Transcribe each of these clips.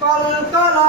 কলকলা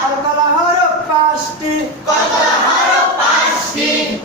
কলকলা হরফ পাঁচটি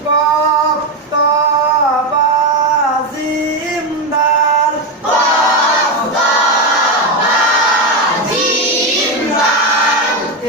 কফ ত বা জিম দাল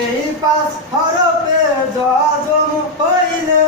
এই পাঁচ হরফে যজম হইলে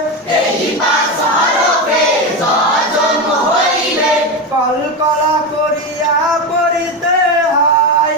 কলকলা করিয়া পড়িতে হয়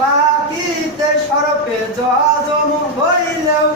বাকিতে সরফে যজম হইলেও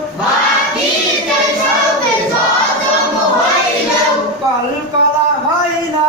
কলকলা হয় না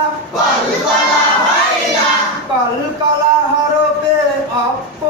কলকলা হরফে অপ্প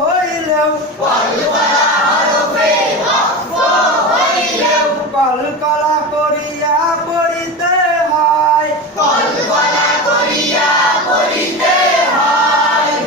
হইলেও কলকলা করিয়া পড়িতে হয়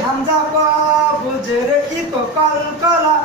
হামজা ক বুঝের ইকো কলকলা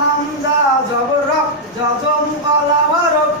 হামজা জবর যজম আলা হরফ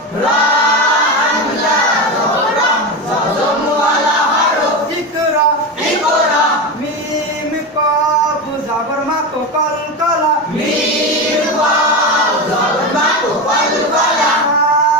ইকরা মিম কফ জবর মা কো কলকলা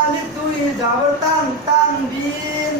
আলিফ দুই জবর টান তানবিন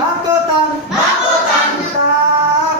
মাকো টান তা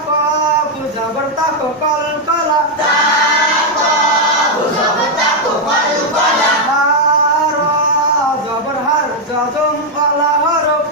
কফ জবর তা কো কলকলা হার জবর হার যজম আলা হরফ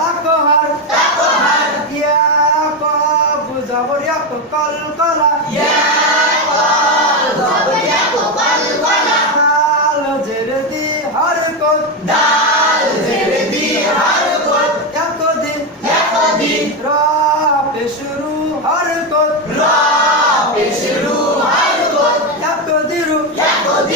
তাকো হার ইয়া কফ জবর ইয়া কো কলকলা